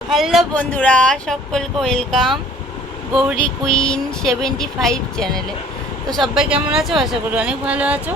Hello বন্ধুরা, সকলকে welcome Gauri queen 75 চ্যানেলে। তো সবাই কেমন আছো? আশা করি অনেক ভালো আছো।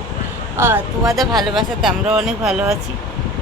তোমাদের ভালোবাসাতে আমরাও অনেক ভালো আছি।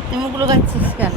তুমি মুখগুলো খাচ্ছিস কেন?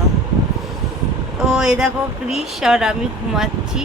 তো এই দেখো, ক্রিস আর আমি ঘুমাচ্ছি,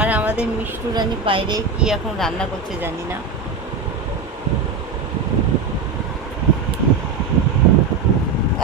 আর আমাদের মিষ্টু রানী বাইরে কি এখন রান্না করছে জানি না।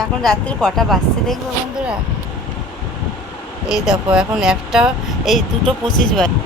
এখন রাত্রির কটা বাজছে দেখবো বন্ধুরা। এই দেখো, এখন একটা, এই 2:25 বাজে।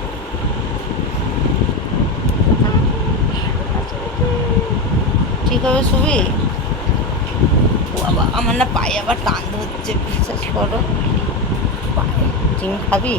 ঠিক হবে শুবি? বাবা, আমার না পায়ে আবার টান ধরছে, বিশ্বাস করো। ডিম খাবি?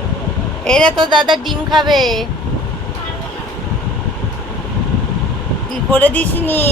এই রে, তোর দাদা ডিম খাবে। তুই করে দিসনি?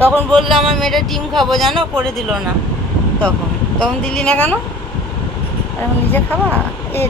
তখন বললো আমার মেয়েটা ডিম খাবো, জানো, করে দিল না। তখন তখন দিলি না কেন? আর এখন নিজে খাবা?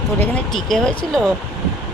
তোর এখানে টিকে হয়েছিল?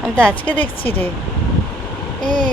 আমি তো আজকে দেখছি রে।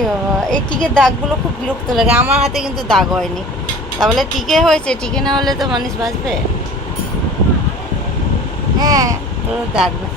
বাবা, এই টিকের দাগগুলো খুব বিরক্ত লাগে। আমার হাতে কিন্তু দাগ হয়নি, তাহলে টিকে হয়েছে। টিকে না হলে তো মানুষ বাঁচবে? হ্যাঁ, তোর দাগ না।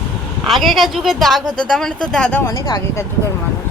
আগেকার যুগের দাগ হতো, তার মানে তো দাদা অনেক আগেকার যুগের মানুষ।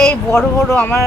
এই বড় বড় আমার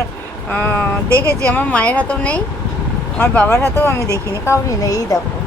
দেখেছি, আমার মায়ের হাতেও নেই, আমার বাবার হাতেও আমি দেখিনি, কাউরই নেই। এই দেখো,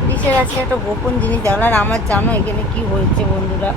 পুলিশের আজকে একটা গোপন জিনিস দেখলাম। আর আমার জানো এখানে কি হয়েছে বন্ধুরা?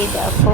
এই দেখো,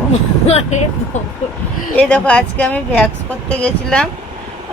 এই দেখো, আজকে আমি ভ্যাক্স করতে গেছিলাম,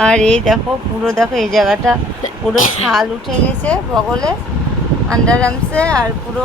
আর এই দেখো পুরো, দেখো এই জায়গাটা পুরো ছাল উঠে গেছে বগলে, আন্ডার আর্মসে, আর পুরো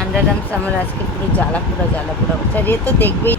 আন্ডার আর্মসে আমার আজকে পুরো জ্বালা পোড়া হচ্ছে। আর এ তো দেখবেই।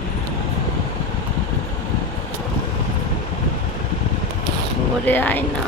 সরে আয় না,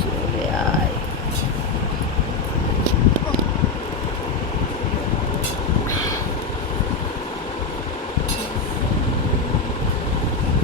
সরে আয়।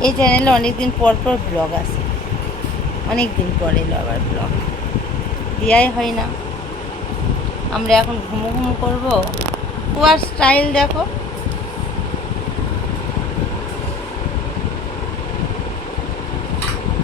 এই চ্যানেলে অনেকদিন পর পর ব্লগ আসে, অনেকদিন পর এলো আবার ব্লগ, দেওয়াই হয় না। আমরা এখন ঘুমো করবো। কুয়ার স্টাইল দেখো।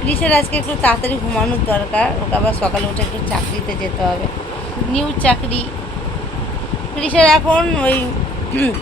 ক্রিসের আজকে একটু তাড়াতাড়ি ঘুমানোর দরকার, ওকে আবার সকালে উঠে একটু চাকরিতে যেতে হবে, নিউ চাকরি। ক্রিসের এখন ওই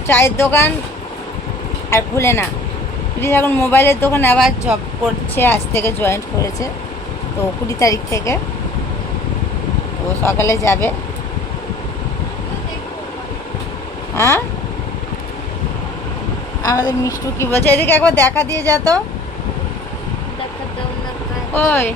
চায়ের দোকান আর খুলে না। ক্রিস এখন মোবাইলের দোকানে আবার জব করছে, আজ থেকে জয়েন্ট করেছে, তো 20 তারিখ থেকে তো সকালে যাবে। হ্যাঁ, আমাদের মিষ্টু কি বলছে? এদিকে একবার দেখা দিয়ে যা তো। ওই,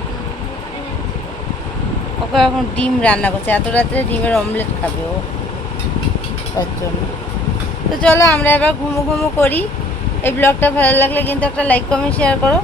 ওকে এখন ডিম রান্না করছে, এত রাত্রে ডিমের অমলেট খাবে ও, তার জন্য। তো চলো আমরা এবার ঘুমো করি। এই ব্লগটা ভালো লাগলে কিন্তু একটা লাইক কমেন্ট শেয়ার করো।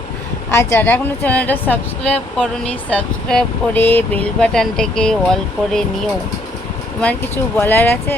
আর যারা এখনও চ্যানেলটা সাবস্ক্রাইব করোনি, সাবস্ক্রাইব করে বেল বাটনটাকে অল করে নিও। তোমার কিছু বলার আছে?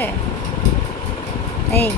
নেই?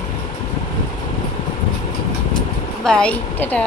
Bye, tata,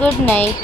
good night.